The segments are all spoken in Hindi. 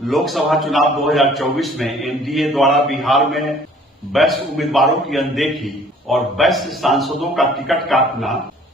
लोकसभा चुनाव 2024 में एनडीए द्वारा बिहार में वैश्य उम्मीदवारों की अनदेखी और वैश्य सांसदों का टिकट काटना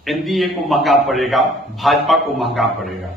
एनडीए को महंगा पड़ेगा, भाजपा को महंगा पड़ेगा।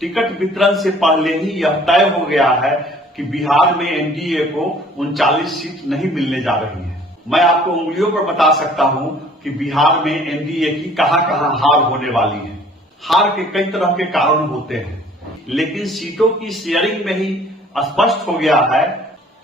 टिकट वितरण से पहले ही यह तय हो गया है कि बिहार में एनडीए को 39 सीट नहीं मिलने जा रही है। मैं आपको उंगलियों पर बता सकता हूं कि बिहार में एनडीए की कहां हार होने वाली है। हार के कई तरह के कारण होते हैं, लेकिन सीटों की शेयरिंग में ही स्पष्ट हो गया है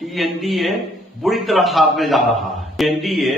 कि एनडीए बुरी तरह हारने जा रहा है। एनडीए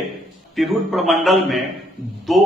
तिरहुत प्रमंडल में 2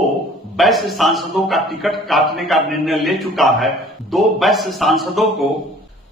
वैश्य सांसदों का टिकट काटने का निर्णय ले चुका है। 2 वैश्य सांसदों को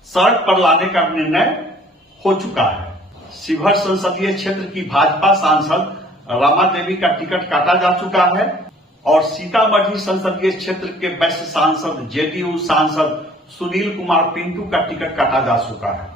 सड़क पर लाने का निर्णय हो चुका है। शिवहर संसदीय क्षेत्र की भाजपा सांसद रमा देवी का टिकट काटा जा चुका है और सीतामढ़ी संसदीय क्षेत्र के वैश्य सांसद जेडीयू सांसद सुनील कुमार पिंटू का टिकट काटा जा चुका है।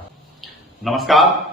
नमस्कार,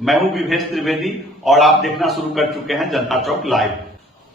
मैं हूं विवेश त्रिवेदी और आप देखना शुरू कर चुके हैं जनता चौक लाइव।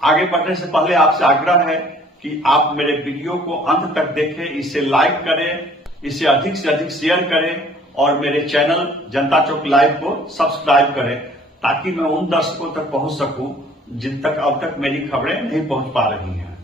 आगे बढ़ने से पहले आपसे आग्रह है कि आप मेरे वीडियो को अंत तक देखें, इसे लाइक करें, इसे अधिक से अधिक शेयर करें और मेरे चैनल जनता चौक लाइव को सब्सक्राइब करें ताकि मैं उन दर्शकों तक पहुंच सकूं जिन तक अब तक मेरी खबरें नहीं पहुंच पा रही हैं।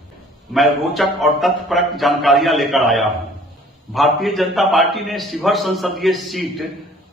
मैं रोचक और तथ्यपरक जानकारियां लेकर आया हूं। भारतीय जनता पार्टी ने शिवहर संसदीय सीट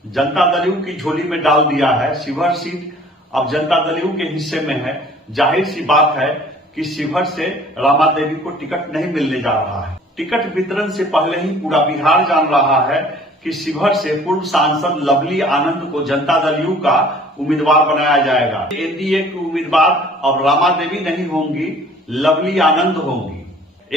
जनता दल की झोली में डाल दिया है। शिवहर सीट अब जनता दल के हिस्से में है। जाहिर सी बात है कि शिवहर से रमा देवी को टिकट नहीं मिलने जा रहा है। टिकट वितरण से पहले ही पूरा बिहार जान रहा है कि शिवहर से पूर्व सांसद लवली आनंद को जनता दल का उम्मीदवार बनाया जाएगा। एनडीए की उम्मीदवार अब रमा देवी नहीं होंगी, लवली आनंद होंगी।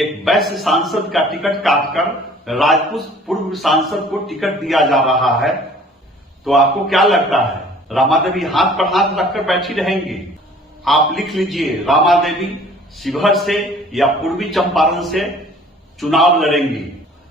एक वैश्य सांसद का टिकट काटकर राजपूत पूर्व सांसद को टिकट दिया जा रहा है। तो आपको क्या लगता है, रमा देवी हाथ पर हाथ रखकर बैठी रहेंगी? आप लिख लीजिए, रमा देवी शिवहर से या पूर्वी चंपारण से चुनाव लड़ेंगी।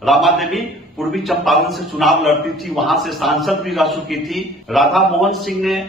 रमा देवी पूर्वी चंपारण से चुनाव लड़ती थी, वहां से सांसद भी रह चुकी थी। राधा मोहन सिंह ने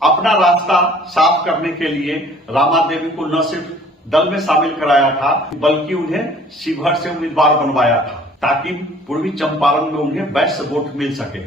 अपना रास्ता साफ करने के लिए रमा देवी को न सिर्फ दल में शामिल कराया था बल्कि उन्हें शिवहर से उम्मीदवार बनवाया था ताकि पूर्वी चंपारण में उन्हें वैश्य वोट मिल सके।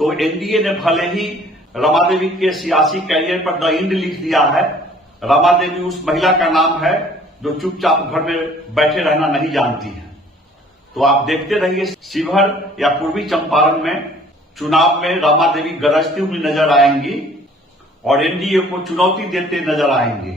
तो एनडीए ने भले ही रमा देवी के सियासी कैरियर पर द एंड लिख दिया है। रमा देवी उस महिला का नाम है जो चुपचाप घर में बैठे रहना नहीं जानती है। तो आप देखते रहिए, शिवहर या पूर्वी चंपारण में चुनाव में रमा देवी गरजती हुई नजर आएंगी और एनडीए को चुनौती देते नजर आएंगे।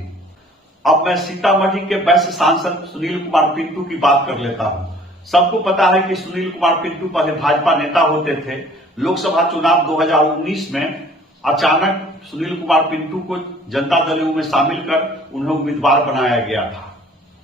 अब मैं सीतामढ़ी के वैश्य सांसद सुनील कुमार पिंटू की बात कर लेता हूं। सबको पता है कि सुनील कुमार पिंटू पहले भाजपा नेता होते थे। लोकसभा चुनाव 2019 में अचानक सुनील कुमार पिंटू को जनता दल में शामिल कर उन्हें उम्मीदवार बनाया गया था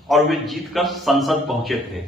और वे जीतकर संसद पहुंचे थे।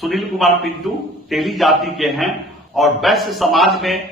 सुनील कुमार पिंटू तेली जाति के हैं और वैश्य समाज में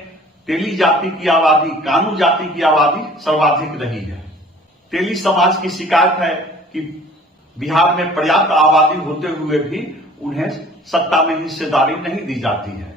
तेली जाति की आबादी, कानू जाति की आबादी सर्वाधिक रही है। तेली समाज की शिकायत है कि बिहार में पर्याप्त आबादी होते हुए भी उन्हें सत्ता में हिस्सेदारी नहीं दी जाती है।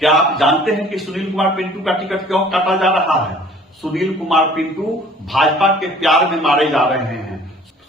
क्या आप जानते हैं कि सुनील कुमार पिंटू का टिकट क्यों काटा जा रहा है? सुनील कुमार पिंटू भाजपा के प्यार में मारे जा रहे हैं।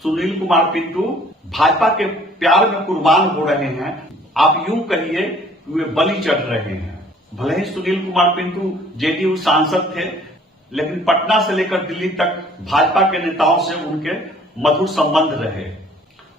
सुनील कुमार पिंटू भाजपा के प्यार में कुर्बान हो रहे हैं। आप यूं कहिए कि वे बलि चढ़ रहे हैं। भले ही सुनील कुमार पिंटू जेडीयू सांसद थे, लेकिन पटना से लेकर दिल्ली तक भाजपा के नेताओं से उनके मधुर संबंध रहे।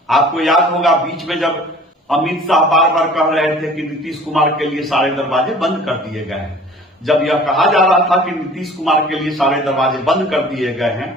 आपको याद होगा, बीच में जब अमित शाह बार बार कह रहे थे कि नीतीश कुमार के लिए सारे दरवाजे बंद कर दिए गए हैं, जब यह कहा जा रहा था कि नीतीश कुमार के लिए सारे दरवाजे बंद कर दिए गए हैं,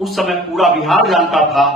उस समय पूरा बिहार जानता था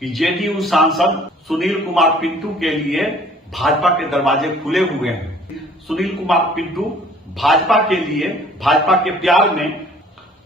कि जेडीयू सांसद सुनील कुमार पिंटू के लिए भाजपा के दरवाजे खुले हुए हैं। सुनील कुमार पिंटू भाजपा के लिए, भाजपा के प्यार में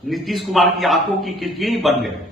नीतीश कुमार की आंखों की किरकिरी बन गए।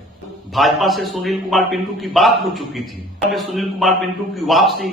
भाजपा से सुनील कुमार पिंटू की बात हो चुकी थी। सुनील कुमार पिंटू की वापसी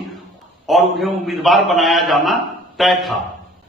और उन्हें उम्मीदवार बनाया जाना तय था।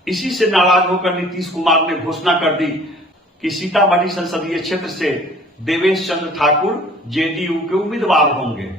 इसी से नाराज होकर नीतीश कुमार ने घोषणा कर दी कि सीतामढ़ी संसदीय क्षेत्र से देवेश चंद्र ठाकुर जेडीयू के उम्मीदवार होंगे।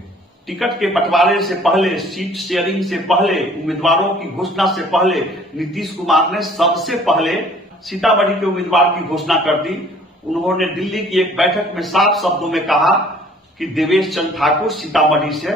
टिकट के बंटवारे से पहले, सीट शेयरिंग से पहले, उम्मीदवारों की घोषणा से पहले नीतीश कुमार ने सबसे पहले सीतामढ़ी के उम्मीदवार की घोषणा कर दी। उन्होंने दिल्ली की एक बैठक में साफ शब्दों में कहा कि देवेश चंद्र ठाकुर सीतामढ़ी से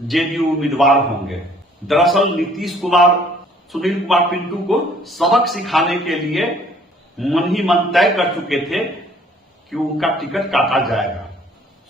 जेडीयू उम्मीदवार होंगे। दरअसल नीतीश कुमार सुनील कुमार पिंटू को सबक सिखाने के लिए मन ही मन तय कर चुके थे कि उनका टिकट काटा जाएगा।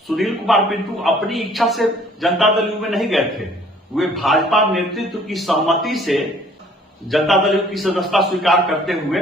सुनील कुमार पिंटू अपनी इच्छा से जनता दल यू में नहीं गए थे, वे भाजपा नेतृत्व की सहमति से जनता दल यू की सदस्यता स्वीकार करते हुए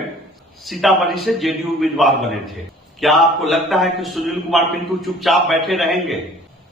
सीतामढ़ी से जेडीयू उम्मीदवार बने थे। क्या आपको लगता है कि सुनील कुमार पिंटू चुपचाप बैठे रहेंगे?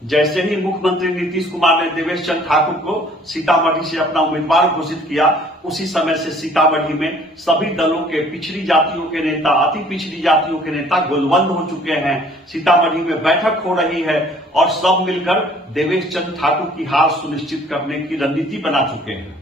जैसे ही मुख्यमंत्री नीतीश कुमार ने देवेश चंद्र ठाकुर को सीतामढ़ी से अपना उम्मीदवार घोषित किया, उसी समय से सीतामढ़ी में सभी दलों के पिछड़ी जातियों के नेता, अति पिछड़ी जातियों के नेता गोलबंद हो चुके हैं। सीतामढ़ी में बैठक हो रही है और सब मिलकर देवेश चंद्र ठाकुर की हार सुनिश्चित करने की रणनीति बना चुके हैं।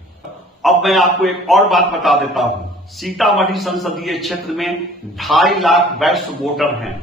अब मैं आपको एक और बात बता देता हूं। सीतामढ़ी संसदीय क्षेत्र में 2.5 लाख वैश्य वोटर हैं।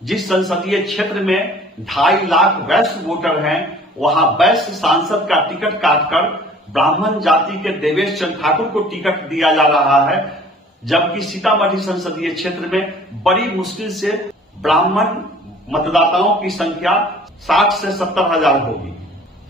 जिस संसदीय क्षेत्र में 2.5 लाख वैश्य वोटर हैं, वहां वैश्य सांसद का टिकट काटकर ब्राह्मण जाति के देवेश चंद्र ठाकुर को टिकट दिया जा रहा है, जबकि सीतामढ़ी संसदीय क्षेत्र में बड़ी मुश्किल से ब्राह्मण मतदाताओं की संख्या 60 से 70 हजार होगी।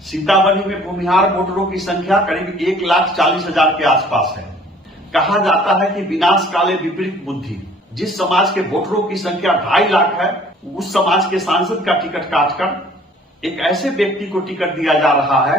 सीतामढ़ी में भूमिहार वोटरों की संख्या करीब 1,40,000 के आसपास है। कहा जाता है कि विनाश काले विपरीत बुद्धि। जिस समाज के वोटरों की संख्या 2.5 लाख है, उस समाज के सांसद का टिकट काटकर एक ऐसे व्यक्ति को टिकट दिया जा रहा है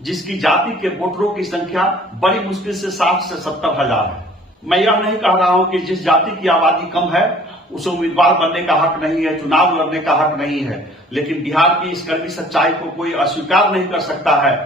जिसकी जाति के वोटरों की संख्या बड़ी मुश्किल से 60 से 70 हजार है। मैं यह नहीं कह रहा हूं कि जिस जाति की आबादी कम है उसे उम्मीदवार बनने का हक नहीं है, चुनाव लड़ने का हक नहीं है, लेकिन बिहार की इस कड़वी सच्चाई को कोई अस्वीकार नहीं कर सकता है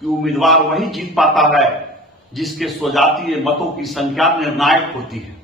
कि उम्मीदवार वही जीत पाता है जिसके स्वजातीय मतों की संख्या निर्णायक होती है।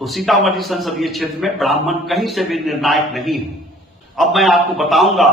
तो सीतामढ़ी संसदीय क्षेत्र में ब्राह्मण कहीं से भी निर्णायक नहीं है। अब मैं आपको बताऊंगा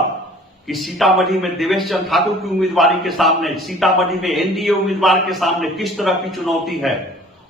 कि सीतामढ़ी में देवेश चंद्र ठाकुर की उम्मीदवारी के सामने, सीतामढ़ी में एनडीए उम्मीदवार के सामने किस तरह की चुनौती है,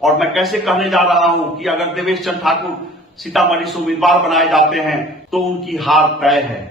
और मैं कैसे कहने जा रहा हूं कि अगर देवेश चंद्र ठाकुर सीतामढ़ी से उम्मीदवार बनाए जाते हैं तो उनकी हार तय है।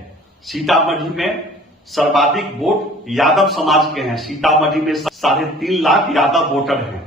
सीतामढ़ी में सर्वाधिक वोट यादव समाज के हैं। सीतामढ़ी में 3.5 लाख यादव वोटर हैं,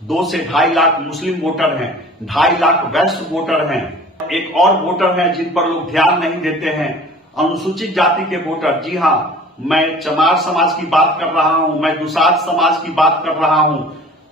2 से 2.5 लाख मुस्लिम वोटर हैं, 2.5 लाख वैश्य वोटर हैं। एक और वोटर हैं जिन पर लोग ध्यान नहीं देते हैं, अनुसूचित जाति के वोटर। जी हां, मैं चमार समाज की बात कर रहा हूं, मैं दुसाध समाज की बात कर रहा हूं।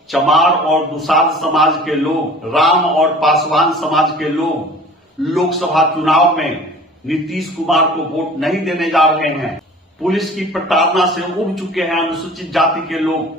चमार और दुसाध समाज के लोग, राम और पासवान समाज के लोग लोकसभा चुनाव में नीतीश कुमार को वोट नहीं देने जा रहे हैं। पुलिस की प्रताड़ना से उब चुके हैं अनुसूचित जाति के लोग।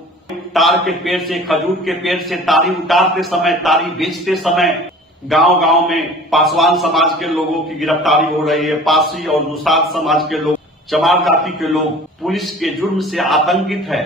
तार के पेड़ से, खजूर के पेड़ से तारी उतारते समय, तारी बेचते समय गांव गांव में पासवान समाज के लोगों की गिरफ्तारी हो रही है। पासी और दुसाध समाज के लोग, चमार जाति के लोग पुलिस के जुर्म से आतंकित है।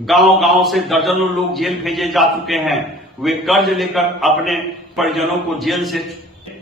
गांव गांव से दर्जनों लोग जेल भेजे जा चुके हैं। वे कर्ज लेकर अपने परिजनों को जेल से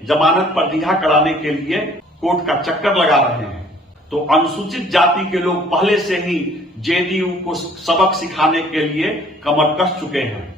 जमानत पर रिहा कराने के लिए कोर्ट का चक्कर लगा रहे हैं। तो अनुसूचित जाति के लोग पहले से ही जेडीयू को सबक सिखाने के लिए कमर कस चुके हैं।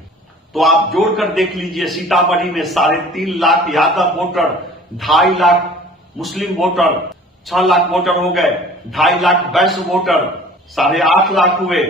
तो आप जोड़कर देख लीजिए, सीतामढ़ी में 3.5 लाख यादव वोटर, 2.5 लाख मुस्लिम वोटर, 6 लाख वोटर हो गए, 2.5 लाख वैश्य वोटर, 8.5 लाख हुए,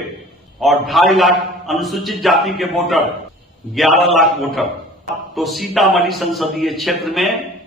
और 2.5 लाख अनुसूचित जाति के वोटर, 11 लाख वोटर। तो सीतामढ़ी संसदीय क्षेत्र में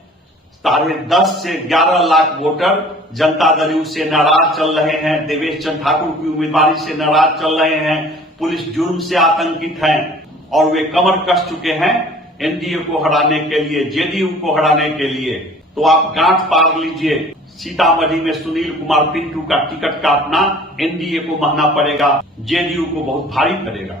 10.5 से 11 लाख वोटर जनता दल यू से नाराज चल रहे हैं, देवेश चंद्र ठाकुर की उम्मीदवारी से नाराज चल रहे हैं, पुलिस जुर्म से आतंकित हैं और वे कमर कस चुके हैं एनडीए को हराने के लिए, जेडीयू को हराने के लिए। तो आप गांठ पार लीजिए, सीतामढ़ी में सुनील कुमार पिंटू का टिकट काटना एनडीए को महंगा पड़ेगा, जेडीयू को बहुत भारी पड़ेगा।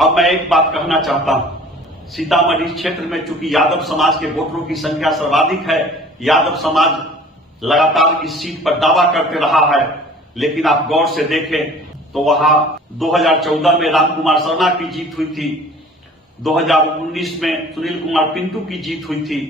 अब मैं एक बात कहना चाहता हूं, सीतामढ़ी क्षेत्र में चूंकि यादव समाज के वोटरों की संख्या सर्वाधिक है, यादव समाज लगातार इस सीट पर दावा करते रहा है, लेकिन आप गौर से देखें तो वहां 2014 में राम कुमार शर्मा की जीत हुई थी, 2019 में सुनील कुमार पिंटू की जीत हुई थी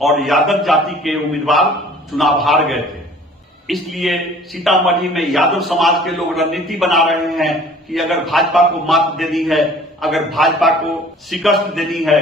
और यादव जाति के उम्मीदवार चुनाव हार गए थे। इसलिए सीतामढ़ी में यादव समाज के लोग रणनीति बना रहे हैं कि अगर भाजपा को मात देनी है, अगर भाजपा को शिकस्त देनी है,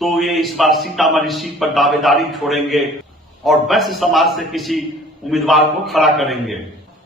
तो ये इस बार सीतामढ़ी सीट पर दावेदारी छोड़ेंगे और वैश्य समाज से किसी उम्मीदवार को खड़ा करेंगे।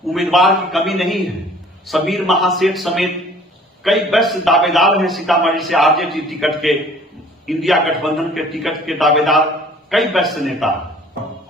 उम्मीदवार की कमी नहीं है, समीर महासेठ समेत कई वैश्य दावेदार हैं सीतामढ़ी से, आरजेडी टिकट के, इंडिया गठबंधन के टिकट के दावेदार कई वैश्य नेता,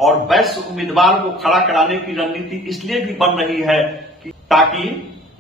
और वैश्य उम्मीदवार को खड़ा कराने की रणनीति इसलिए भी बन रही है कि ताकि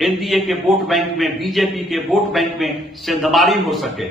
एनडीए के वोट बैंक में, बीजेपी के वोट बैंक में सेंधमारी हो सके।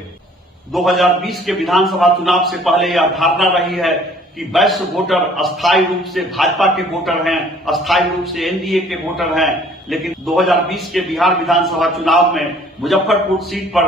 2020 के विधानसभा चुनाव से पहले यह धारणा रही है कि वैश्य वोटर अस्थायी रूप से भाजपा के वोटर हैं, अस्थायी रूप से एनडीए के वोटर हैं। लेकिन 2020 के बिहार विधानसभा चुनाव में मुजफ्फरपुर सीट पर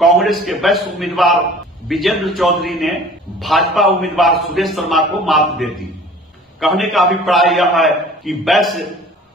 कांग्रेस के वैश्य उम्मीदवार विजेंद्र चौधरी ने भाजपा उम्मीदवार सुरेश शर्मा को मात दे दी। कहने का अभिप्राय यह है कि वैश्य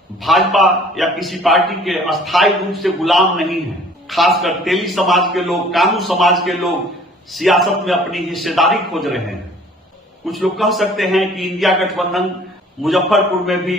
भाजपा या किसी पार्टी के अस्थायी रूप से गुलाम नहीं है। खासकर तेली समाज के लोग, कानू समाज के लोग सियासत में अपनी हिस्सेदारी खोज रहे हैं। कुछ लोग कह सकते हैं कि इंडिया गठबंधन मुजफ्फरपुर में भी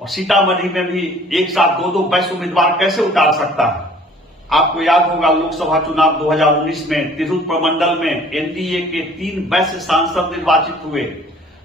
और सीतामढ़ी में भी एक साथ दो वैश्य उम्मीदवार कैसे उतार सकता है। आपको याद होगा लोकसभा चुनाव 2019 में तिरहुत प्रमंडल में एनडीए के 3 वैश्य सांसद निर्वाचित हुए।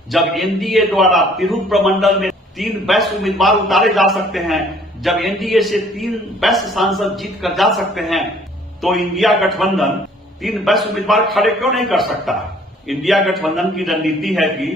जब एनडीए द्वारा तिरहुत प्रमंडल में 3 वैश्य उम्मीदवार उतारे जा सकते हैं, जब एनडीए से 3 वैश्य सांसद जीत कर जा सकते हैं, तो इंडिया गठबंधन 3 वैश्य उम्मीदवार खड़े क्यों नहीं कर सकता। इंडिया गठबंधन की रणनीति है कि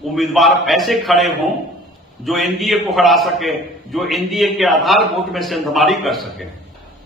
उम्मीदवार ऐसे खड़े हों जो एनडीए को हरा सके, जो एनडीए के आधार वोट में सेंधमारी कर सके।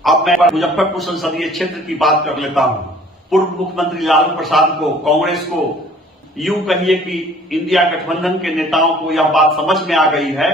अब मैं मुजफ्फरपुर संसदीय क्षेत्र की बात कर लेता हूं। पूर्व मुख्यमंत्री लालू प्रसाद को, कांग्रेस को, यूं कहिए कि इंडिया गठबंधन के नेताओं को यह बात समझ में आ गई है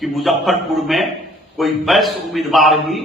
कि मुजफ्फरपुर में कोई वैश्य उम्मीदवार ही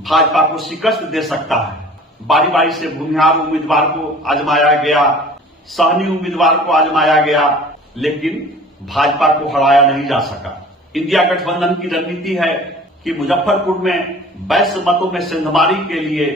भाजपा को शिकस्त दे सकता है। बारी बारी से भूमिहार उम्मीदवार को आजमाया गया, सहनी उम्मीदवार को आजमाया गया, लेकिन भाजपा को हराया नहीं जा सका। इंडिया गठबंधन की रणनीति है कि मुजफ्फरपुर में वैश्य मतों में सेंधमारी के लिए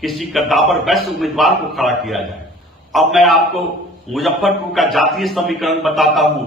किसी कद्दावर वैश्य उम्मीदवार को खड़ा किया जाए। अब मैं आपको मुजफ्फरपुर का जातीय समीकरण बताता हूं।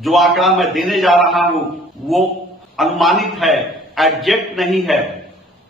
जो आंकड़ा मैं देने जा रहा हूं वो अनुमानित है, एग्जैक्ट नहीं है।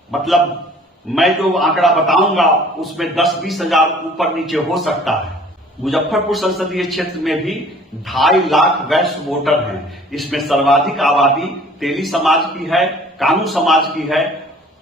मतलब मैं जो आंकड़ा बताऊंगा उसमें 10-20 हजार ऊपर नीचे हो सकता है। मुजफ्फरपुर संसदीय क्षेत्र में भी 2.5 लाख वैश्य वोटर हैं। इसमें सर्वाधिक आबादी तेली समाज की है, कानू समाज की है,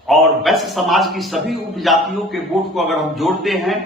और वैश्य समाज की सभी उपजातियों के वोट को अगर हम जोड़ते हैं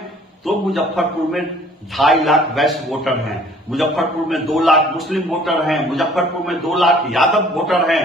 तो मुजफ्फरपुर में 2.5 लाख वैश्य वोटर हैं। मुजफ्फरपुर में 2 लाख मुस्लिम वोटर हैं। मुजफ्फरपुर में 2 लाख यादव वोटर हैं।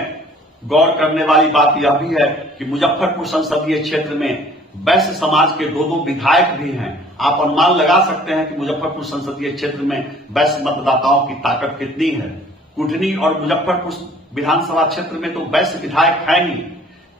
गौर करने वाली बात यह भी है कि मुजफ्फरपुर संसदीय क्षेत्र में वैश्य समाज के 2 विधायक भी हैं। आप अनुमान लगा सकते हैं कि मुजफ्फरपुर संसदीय क्षेत्र में वैश्य मतदाताओं की ताकत कितनी है। कुटनी और मुजफ्फरपुर विधानसभा क्षेत्र में तो वैश्य विधायक है ही।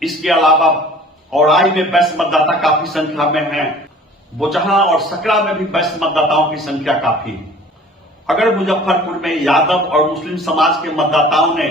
इसके अलावा औराई में वैश्य मतदाता काफी संख्या में है। बोचहा और सकरा में भी वैश्य मतदाताओं की संख्या काफी। अगर मुजफ्फरपुर में यादव और मुस्लिम समाज के मतदाताओं ने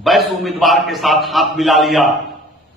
वैश्य उम्मीदवार के साथ हाथ मिला लिया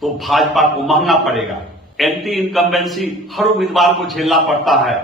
तो भाजपा को महंगा पड़ेगा। एंटी इनकम्बेंसी हर उम्मीदवार को झेलना पड़ता है,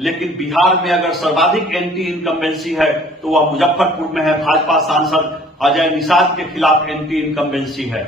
लेकिन बिहार में अगर सर्वाधिक एंटी इनकम्बेंसी है तो वह मुजफ्फरपुर में है। भाजपा सांसद अजय निषाद के खिलाफ एंटी इनकम्बेंसी है।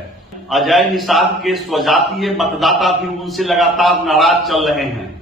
अजय निषाद के स्वजातीय मतदाता भी उनसे लगातार नाराज चल रहे हैं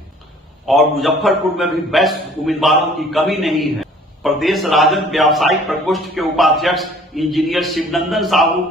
और मुजफ्फरपुर में भी वैश्य उम्मीदवारों की कमी नहीं है। प्रदेश राजद व्यावसायिक प्रकोष्ठ के उपाध्यक्ष इंजीनियर शिवनंदन साहू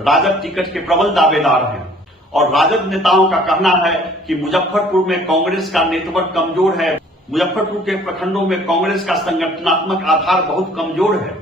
राजद टिकट के प्रबल दावेदार हैं और राजद नेताओं का कहना है कि मुजफ्फरपुर में कांग्रेस का नेटवर्क कमजोर है। मुजफ्फरपुर के प्रखंडों में कांग्रेस का संगठनात्मक आधार बहुत कमजोर है।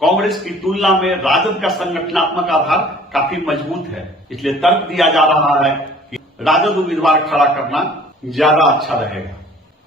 कांग्रेस की तुलना में राजद का संगठनात्मक आधार काफी मजबूत है। इसलिए तर्क दिया जा रहा है कि राजद उम्मीदवार खड़ा करना ज्यादा अच्छा रहेगा।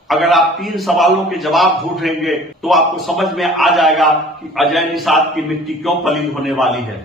अगर आप 3 सवालों के जवाब ढूंढेंगे तो आपको समझ में आ जाएगा कि अजय निषाद की मिट्टी क्यों पलीद होने वाली है।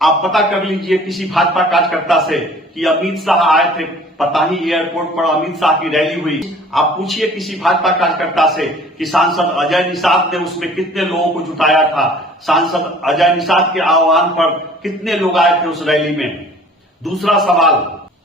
आप पता कर लीजिए किसी भाजपा कार्यकर्ता से कि अमित शाह आए थे, पता ही एयरपोर्ट पर अमित शाह की रैली हुई। आप पूछिए किसी भाजपा कार्यकर्ता से कि सांसद अजय निषाद ने उसमें कितने लोगों को जुटाया था, सांसद अजय निषाद के आह्वान पर कितने लोग आए थे उस रैली में। दूसरा सवाल,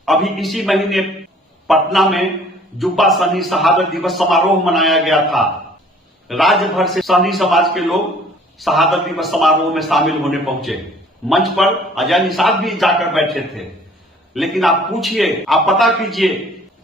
अभी इसी महीने पटना में जुब्बा सहनी शहादत दिवस समारोह मनाया गया था। राज्य भर से सहनी समाज के लोग शहादत दिवस समारोह में शामिल होने पहुंचे। मंच पर अजय निषाद भी जाकर बैठे थे। लेकिन आप पूछिए, आप पता कीजिए,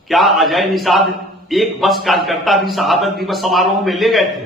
क्या अजय निषाद एक बस कार्यकर्ता भी शहादत दिवस समारोह में ले गए थे?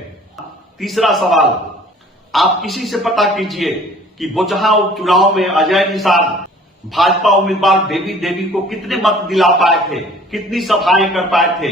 तीसरा सवाल, आप किसी से पता कीजिए कि बोचहा उपचुनाव में अजय निषाद भाजपा उम्मीदवार बेबी देवी को कितने मत दिला पाए थे, कितनी सभाएं कर पाए थे?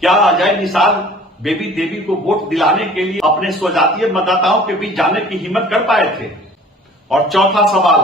क्या अजय निषाद बेबी देवी को वोट दिलाने के लिए अपने स्वजातीय मतदाताओं के बीच जाने की हिम्मत कर पाए थे? और चौथा सवाल,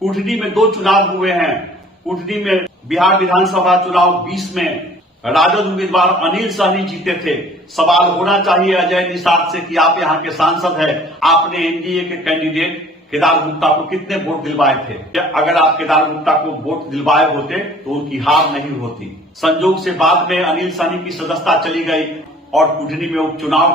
कुटनी में 2 चुनाव हुए हैं। कुटनी में बिहार विधानसभा चुनाव 20 में राजद उम्मीदवार अनिल सहनी जीते थे। सवाल होना चाहिए अजय निषाद से कि आप यहाँ के सांसद हैं, आपने एनडीए के कैंडिडेट केदार गुप्ता को कितने वोट दिलवाए थे? अगर आप केदार गुप्ता को वोट दिलवाए होते तो उनकी हार नहीं होती। संजोग से बाद में अनिल सहनी की सदस्यता चली गई और कुढ़नी में उपचुनाव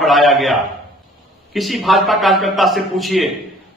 कराया गया। किसी भाजपा कार्यकर्ता से पूछिए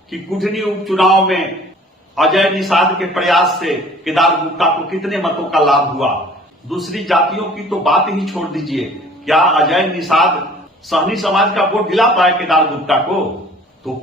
कि कुढ़नी उपचुनाव में अजय निषाद के प्रयास से केदार गुप्ता को कितने मतों का लाभ हुआ। दूसरी जातियों की तो बात ही छोड़ दीजिए, क्या अजय निषाद सहनी समाज का वोट दिला पाए केदार गुप्ता को? तो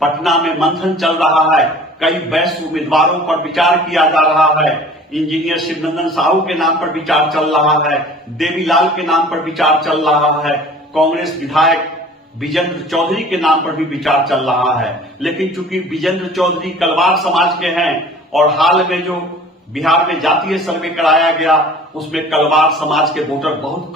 पटना में मंथन चल रहा है, कई वैश्य उम्मीदवारों पर विचार किया जा रहा है। इंजीनियर शिवनंदन साहू के नाम पर विचार चल रहा है, देवीलाल के नाम पर विचार चल रहा है, कांग्रेस विधायक विजेंद्र चौधरी के नाम पर भी विचार चल रहा है। लेकिन चूंकि विजेंद्र चौधरी कलवार समाज के हैं और हाल में जो बिहार में जातीय सर्वे कराया गया उसमें कलवार समाज के वोटर बहुत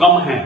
कम हैं।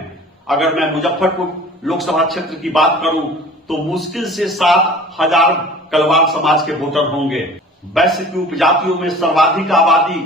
अगर मैं मुजफ्फरपुर लोकसभा क्षेत्र की बात करूं तो मुश्किल से 7,000 कलवार समाज के वोटर होंगे। वैश्य की उपजातियों में सर्वाधिक आबादी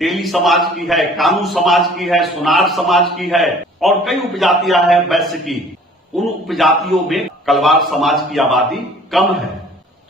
तेली समाज की है, कानू समाज की है, सोनार समाज की है और कई उपजातियां हैं वैश्य की। उन उपजातियों में कलवार समाज की आबादी कम है।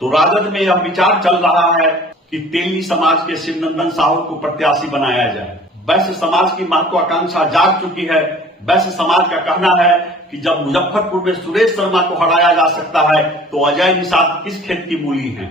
तो राजद में यह विचार चल रहा है कि तेली समाज के शिवनंदन साहू को प्रत्याशी बनाया जाए। वैश्य समाज की महत्वाकांक्षा जाग चुकी है। वैश्य समाज का कहना है कि जब मुजफ्फरपुर में सुरेश शर्मा को हराया जा सकता है तो अजय निषाद किस खेत की मूली हैं।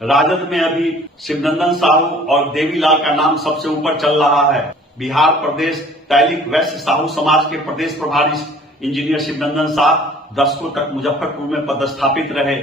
राजद में अभी शिवनंदन साहू और देवीलाल का नाम सबसे ऊपर चल रहा है। बिहार प्रदेश तैलिक वैश्य साहू समाज के प्रदेश प्रभारी इंजीनियर शिवनंदन साहब दशकों तक मुजफ्फरपुर में पदस्थापित रहे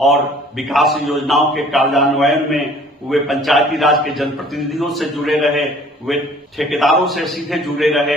और विकास योजनाओं के कार्यान्वयन में वे पंचायती राज के जनप्रतिनिधियों से जुड़े रहे, वे ठेकेदारों से सीधे जुड़े रहे।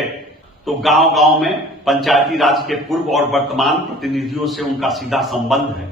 तो गांव गांव में पंचायती राज के पूर्व और वर्तमान प्रतिनिधियों से उनका सीधा संबंध है।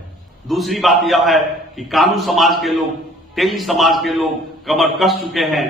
दूसरी बात यह है कि कानू समाज के लोग, तेली समाज के लोग कमर कस चुके हैं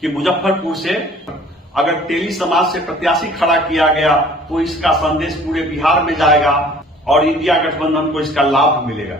कि मुजफ्फरपुर से अगर तेली समाज से प्रत्याशी खड़ा किया गया तो इसका संदेश पूरे बिहार में जाएगा और इंडिया गठबंधन को इसका लाभ मिलेगा।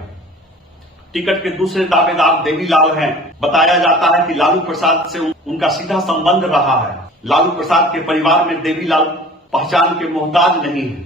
टिकट के दूसरे दावेदार देवीलाल हैं। बताया जाता है कि लालू प्रसाद से उनका सीधा संबंध रहा है। लालू प्रसाद के परिवार में देवीलाल पहचान के मोहताज नहीं है।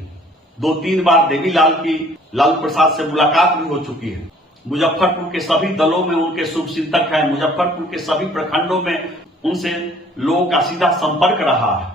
2-3 बार देवीलाल की लालू प्रसाद से मुलाकात भी हो चुकी है। मुजफ्फरपुर के सभी दलों में उनके शुभचिंतक हैं। मुजफ्फरपुर के सभी प्रखंडों में उनसे लोगों का सीधा संपर्क रहा है।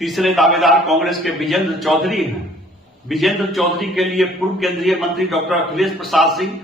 तीसरे दावेदार कांग्रेस के विजेंद्र चौधरी हैं। विजेंद्र चौधरी के लिए पूर्व केंद्रीय मंत्री डॉक्टर अखिलेश प्रसाद सिंह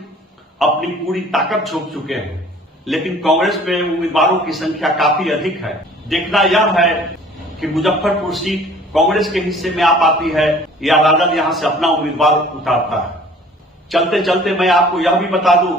अपनी पूरी ताकत झोंक चुके हैं, लेकिन कांग्रेस में उम्मीदवारों की संख्या काफी अधिक है। देखना यह है कि मुजफ्फरपुर सीट कांग्रेस के हिस्से में आ पाती है या राजद यहां से अपना उम्मीदवार उतारता है। चलते चलते मैं आपको यह भी बता दूं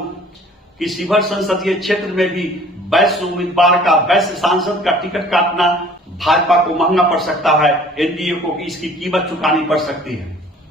कि शिवहर संसदीय क्षेत्र में भी वैश्य उम्मीदवार का, वैश्य सांसद का टिकट काटना भाजपा को महंगा पड़ सकता है। एनडीए को इसकी कीमत चुकानी पड़ सकती है।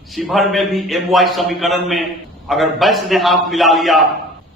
शिवहर में भी एमवाई समीकरण में अगर वैश्य ने हाथ मिला लिया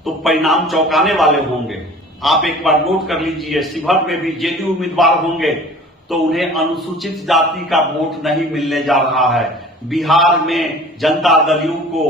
तो परिणाम चौंकाने वाले होंगे। आप एक बार नोट कर लीजिए, शिवहर में भी जेडीयू उम्मीदवार होंगे तो उन्हें अनुसूचित जाति का वोट नहीं मिलने जा रहा है। बिहार में जनता दल यू को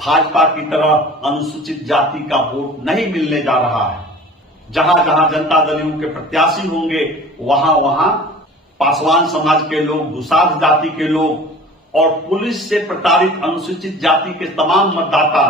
भाजपा की तरह अनुसूचित जाति का वोट नहीं मिलने जा रहा है। जहां जहां जनता दल यू के प्रत्याशी होंगे वहां वहां पासवान समाज के लोग, दुसाध जाति के लोग और पुलिस से प्रताड़ित अनुसूचित जाति के तमाम मतदाता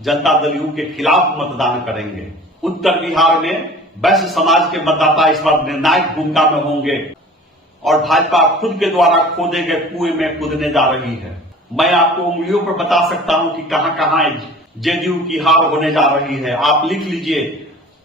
जनता दल यू के खिलाफ मतदान करेंगे। उत्तर बिहार में वैश्य समाज के मतदाता इस बार निर्णायक भूमिका में होंगे और भाजपा खुद के द्वारा खोदे गए कुएं में कूदने जा रही है। मैं आपको उंगलियों पर बता सकता हूं कि कहां कहां जेडीयू की हार होने जा रही है। आप लिख लीजिए,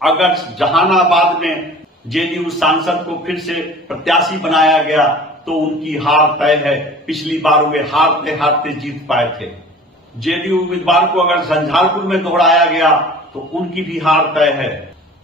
अगर जहानाबाद में जेडीयू सांसद को फिर से प्रत्याशी बनाया गया तो उनकी हार तय है। पिछली बार वे हारते हारते जीत पाए थे। जेडीयू उम्मीदवार को अगर झंझारपुर में दोहराया गया तो उनकी भी हार तय है।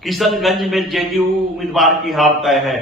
किशनगंज में जेडीयू उम्मीदवार की हार तय है।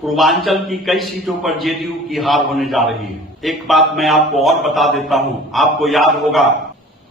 पूर्वांचल की कई सीटों पर जेडीयू की हार होने जा रही है। एक बात मैं आपको और बता देता हूं, आपको याद होगा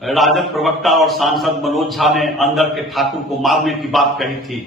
राजद प्रवक्ता और सांसद मनोज झा ने अंदर के ठाकुर को मारने की बात कही थी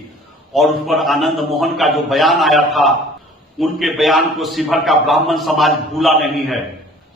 और उस पर आनंद मोहन का जो बयान आया था, उनके बयान को शिवहर का ब्राह्मण समाज भूला नहीं है।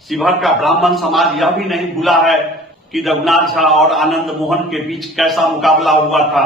शिवहर का ब्राह्मण समाज यह भी नहीं भूला है कि रघुनाथ झा और आनंद मोहन के बीच कैसा मुकाबला हुआ था।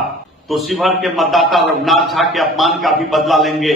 तो शिवहर के मतदाता रघुनाथ झा के अपमान का भी बदला लेंगे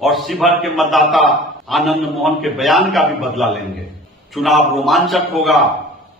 और शिवहर के मतदाता आनंद मोहन के बयान का भी बदला लेंगे। चुनाव रोमांचक होगा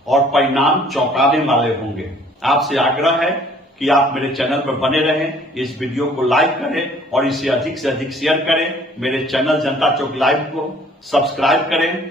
और परिणाम चौंकाने वाले होंगे। आपसे आग्रह है कि आप मेरे चैनल पर बने रहें, इस वीडियो को लाइक करें और इसे अधिक से अधिक शेयर करें। मेरे चैनल जनता चौक लाइव को सब्सक्राइब करें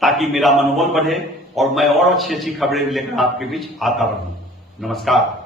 ताकि मेरा मनोबल बढ़े और मैं और अच्छी अच्छी खबरें लेकर आपके बीच आता रहूं। नमस्कार।